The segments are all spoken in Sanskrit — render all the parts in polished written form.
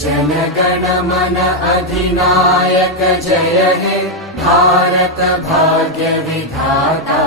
जनगण मन अधिनायक जय हे भारत भाग्य विधाता।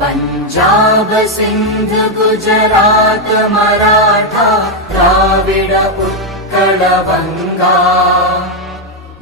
पंजाब सिंध गुजरात मराठा द्राविड उत्कल बंगा।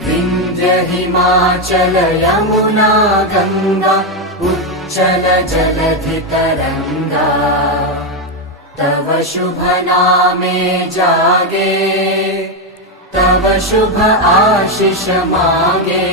विंध्य हिमाचल यमुना गंगा उच्चल जलधि तरंगा। तव शुभ नामे जागे तव शुभ आशीष मागे।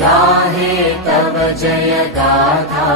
गाहे तव जय गाथा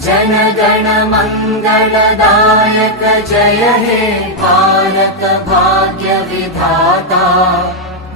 जनगण मंगलदायक जय हे भारत भाग्य विधाता।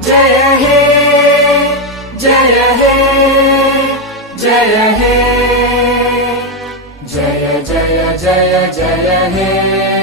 जय हे जय हे जय हे जय जय जय जय हे।